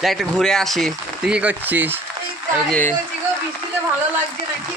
যা একটু ঘুরে আসি। তুই কি করছিস? এই যে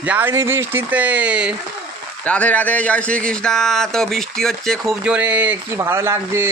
যাইনি বৃষ্টিতে। রাধে রাধে, জয় শ্রীকৃষ্ণা। তো বৃষ্টি হচ্ছে খুব জোরে, কি ভালো লাগছে।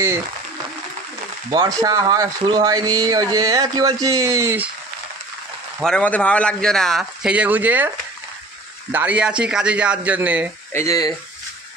বর্ষা শুরু হয়নি। ওই যে কি বলছিস, ঘরের মধ্যে ভালো লাগছে না, সেজে গুজে দাঁড়িয়ে আছি কাজে যাওয়ার জন্যে। এই যে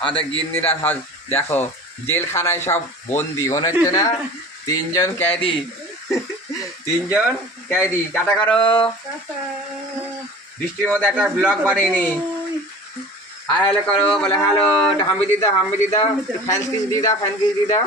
আমাদের গিন্নিরা দেখো, জেলখানায় সব বন্দি মনে হচ্ছে না। তিনজন ক্যাদি। টাটা করো। বৃষ্টির মধ্যে একটা ব্লগ বানিয়ে নি। হাই হ্যালো করো, বলে হ্যালো, হাম্বি দিদা ফ্যান কিস দিদা।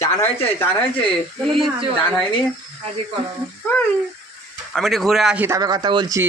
চান হয়েছে? চান হয়নি। আমি একটু ঘুরে আসি, তবে কথা বলছি।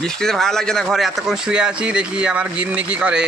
বৃষ্টিতে ভালো লাগছে না, ঘরে এতক্ষণ শুয়ে আছি। দেখি আমার গিন্নি কি করে।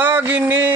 ও গিন্নি,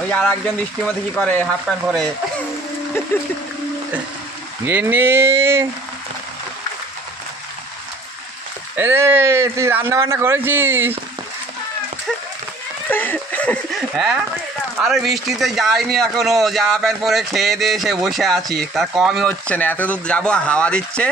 ওই আর একজন বৃষ্টির মধ্যে কি করে, হাফ প্যান্ট পরে। গিন্নি, এরে তুই রান্না বান্না করেছিস? হ্যাঁ, আরে বৃষ্টিতে যাইনি এখনো, জামা প্যান্ট পরে খেয়ে দিয়ে এসে বসে আছি। তার কমই হচ্ছে না, এত দূর যাবো, হাওয়া দিচ্ছে।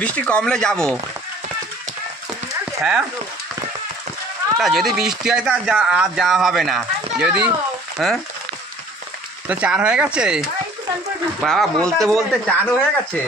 বৃষ্টি কমলে যাবো। হ্যাঁ, তা যদি বৃষ্টি হয় তা আর যাওয়া হবে না। যদি হ্যাঁ, তো চান হয়ে গেছে বাবা, বলতে বলতে চানও হয়ে গেছে।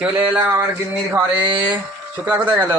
চলে এলাম আমার গিন্নির ঘরে। শুক্লা কোথায় গেল?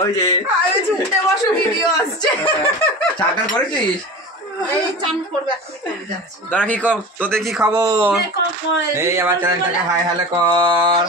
ওই যে চান করেছিস? তোরা কি কর, তোদের কি খবর? এই আমার চ্যানেলটাকে হাই হ্যালো কর।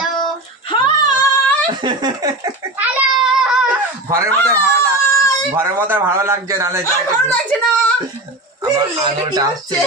ঘরের মধ্যে ভালো লাগছে, নাহলে যাই আঙুলটা আসছে।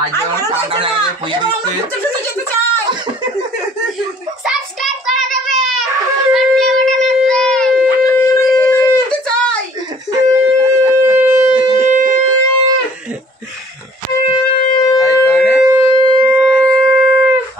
আজ যেমন ঠান্ডা লাগে পুজো দিচ্ছে।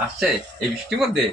আসছে এই বৃষ্টির মধ্যে।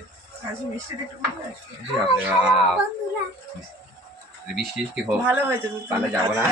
বৃষ্টি হোক, ভালো হয়েছে, তাহলে যাবো না।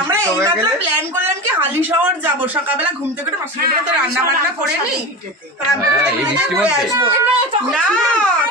আমরা এইমাত্র প্ল্যান করলাম কি হালিশহর যাবো, সকালবেলা ঘুম থেকে রান্না বান্না করে নি। না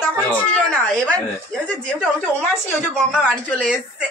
তখন ছিল না, এবার যেহেতু ওমাসি, ওই যে গঙ্গা বাড়ি চলে এসছে,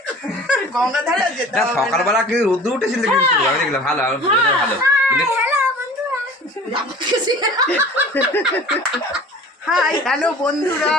গঙ্গা ধারে যেতে হবে। সকালবেলা কিন্তু রোদ্দুর উঠেছিল, কিন্তু আমি দেখলাম ভালো ভালো। হাই হ্যালো বন্ধুরা,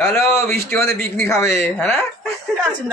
হ্যালো। বৃষ্টির মধ্যে পিকনিক হবে, হ্যাঁ।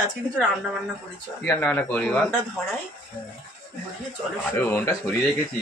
আজকে কিছু রান্না বান্না করেছি। কি রান্না বান্না করি? ধরাই ওটা সরিয়ে রেখেছি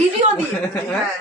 ভিডিও দিয়ে। হ্যাঁ,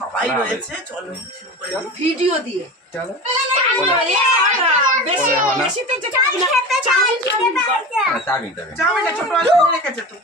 সবাই রয়েছে, চলো ভিডিও দিয়ে। চলো,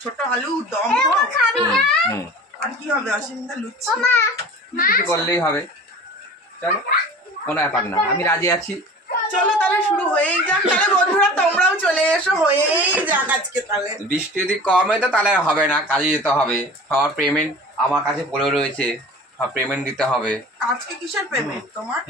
ছোট আলু দম। আর কি হবে, অসুবিধা লুচি কিছু করলেই হবে। চলো, কোনো ব্যাপার না, আমি রাজি আছি। চলো তাহলে শুরু হয়েই যাক। তাহলে বন্ধুরা তোমরাও চলে এসো, হয়েই যাক আজকে। তাহলে বৃষ্টি যদি কম হয় তো তাহলে হবে না, কাজে যেতে হবে। সবার পেমেন্ট আমার কাছে পড়ে রয়েছে, সব পেমেন্ট দিতে হবে। আজকে কিসের পেমেন্ট তোমার?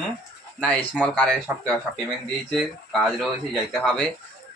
না, স্মল কারের সব পেমেন্ট দিয়েছে, কাজ রয়েছে, যেতে হবে।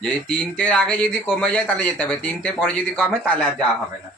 যদি 3টের আগে যদি কমে যায় তাহলে যেতে হবে, 3টের পরে যদি কমে তাহলে আর যাওয়া হবে না।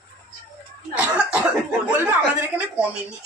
বলবে আমাদের এখানে কমেনি।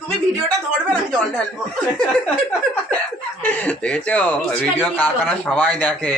তুমি ভিডিওটা ধরবে, আমি জল ঢালবো। দেখেছো, ভিডিও কারখানা সবাই দেখে,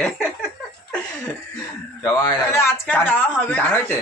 সবাই দেখে। আজকে যাওয়া হবে জানা হয়েছে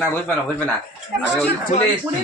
না, বুঝবে না। আমি ওই খুলে এসেছি।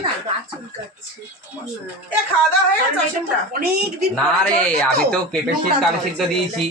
না রে, আমি তো পেঁপে সিদ্ধ আলু সিদ্ধ দিয়েছি।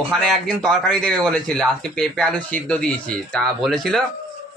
ওখানে একদিন তরকারি দেবে বলেছিল, আজকে পেঁপে আলু সিদ্ধ দিয়েছি। তা বলেছিল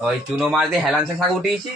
ওই চুনো মাছ দিয়ে হেলাঞ্চা শাক উঠিয়েছি,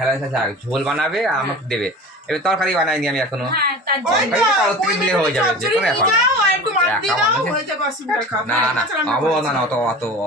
হেলাঞ্চা শাক ঝোল বানাবে আর আমাকে দেবে। এবার তরকারি বানাইনি আমি এখনো, দিলে হয়ে যাবে, যে কোনো ব্যাপার না। না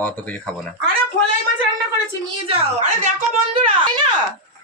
অত কিছু খাবো না। আরে ফলাই মাছ রান্না করেছি, নিয়ে যাও। আরে দেখো বন্ধুরা,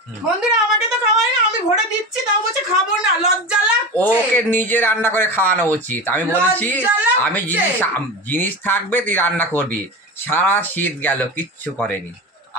বন্ধুরা আমাকে তো খাওয়াই না, আমি ভরে দিচ্ছি তাও বলছে খাবো না, লজ্জা লাগছে। ওকে নিজে রান্না করে খাওয়ানো উচিত। আমি বলেছি লজ্জা লাগছে। আমি জিনিস থাকবে তুই রান্না করবি। সারা শীত গেল কিচ্ছু করেনি।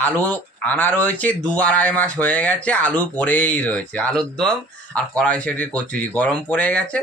আলু আনা রয়েছে 2-2.5 মাস হয়ে গেছে, আলু পড়েই রয়েছে, আলুর দম আর কড়াইশুঁটির কচুরি গরম পড়ে গেছে,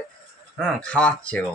খাওয়াচ্ছে ও।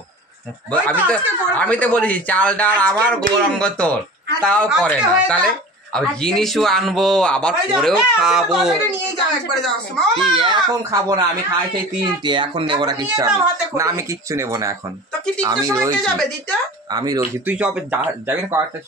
আমি তো বলেছি চাল ডাল আমার গৌরঙ্গ তোর, তাও করে না। তাহলে আবার জিনিসও আনবো আবার করেও খাবো। এখন খাবো না, আমি খাই সেই 3টে, এখন নেবো না কিচ্ছু। না আমি কিচ্ছু নেবো না এখন, আমি রয়েছি। তুই চপ যাবি না? কয়েকটা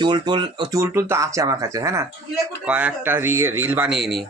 চুল টুল তো আছে আমার কাছে, হ্যাঁ না, কয়েকটা রিল বানিয়ে নি।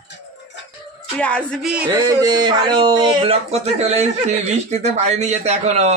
এই যে হ্যালো, ব্লগ করতে চলে এসেছি, বৃষ্টিতে পারিনি যেতে এখনো।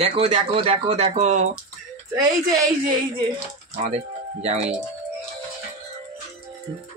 দেখো দেখো দেখো দেখো, এই যে আমাদের জামাই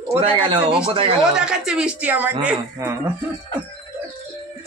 কোথায় গেল? ও কোথায় গেল? ও দেখাচ্ছে বৃষ্টি আমাকে।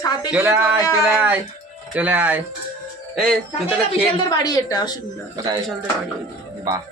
ছাদে চলে আয় চলে আয় চলে আয়। এই তুই তাহলে বিশালদের বাড়ি, এটা অসুবিধা। বিশালদের বাড়ি বাহ,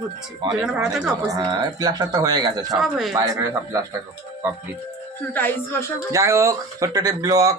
হচ্ছে অনেক ভাড়া থাকে অপোজিট। হ্যাঁ প্লাস্টার তো হয়ে গেছে, সব বাইরে করে সব প্লাস্টার কমপ্লিট। টাইলস বসাবো। যাই হোক, ছোট্ট একটা ব্লগ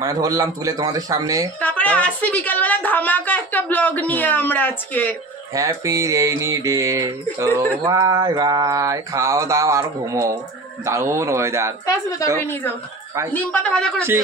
মানে ধরলাম তুলে তোমাদের সামনে। তারপরে আসছি বিকালবেলা ধামাকা একটা ব্লগ নিয়ে আমরা আজকে। Happy rainy day. তো বাই বাই, খাও দাও আর ঘুমো, দারুণ ওয়েদার। নিয়ে যাও, নিম পাতা ভাজা করেছে।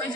ওই